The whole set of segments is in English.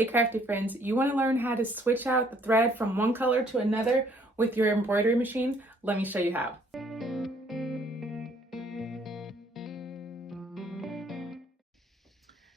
Hey crafty friends, you want to learn how to switch out the thread from one color to another with your embroidery machine? Let me show you how.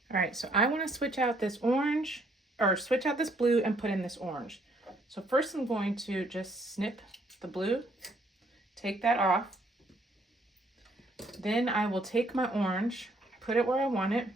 All right, so I want to switch out this orange, or switch out this blue and put in this orange. So first I'm going to just snip the blue, take that off. Then I will take my orange, put it where I want it,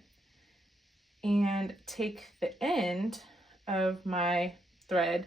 and take the end of my thread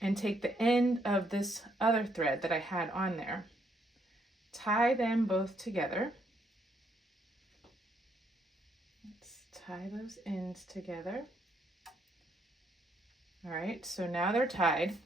and take the end of this other thread that I had on there. Tie them both together. Let's tie those ends together. All right, so now they're tied.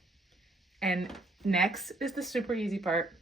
And next is the super easy part.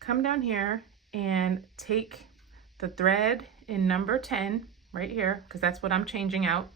Come down here and take the thread in number 10 right here, because that's what I'm changing out.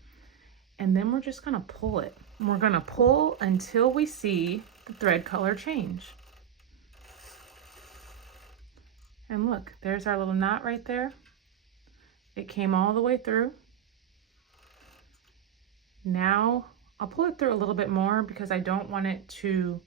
And then we're just gonna pull it. And we're gonna pull until we see the thread color change. And look, there's our little knot right there. It came all the way through. Now I'll pull it through a little bit more because I don't want it to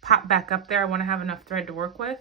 pop back up there. I want to have enough thread to work with.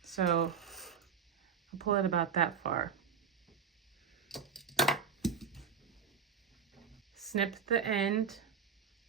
So I'll pull it about that far. Snip the end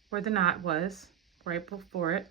where the knot was right before it.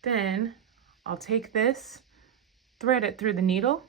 Then I'll take this, thread it through the needle.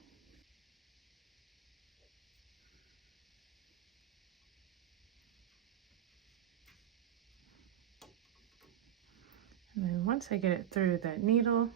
And then once I get it through that needle,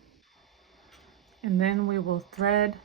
and then we will thread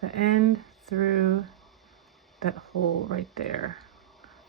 the end through that hole right there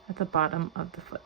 at the bottom of the foot.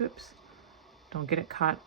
Oops, don't get it caught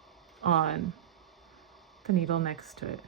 on the needle next to it.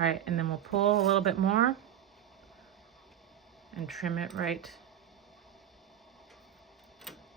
All right, and then we'll pull a little bit more and trim it right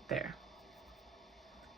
there.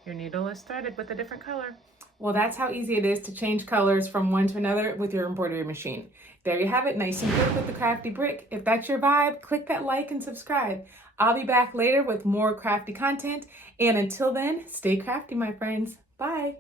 Your needle is threaded with a different color. Well, that's how easy it is to change colors from one to another with your embroidery machine. There you have it, nice and good with the crafty brick. If that's your vibe, click that like and subscribe. I'll be back later with more crafty content. And until then, stay crafty, my friends. Bye.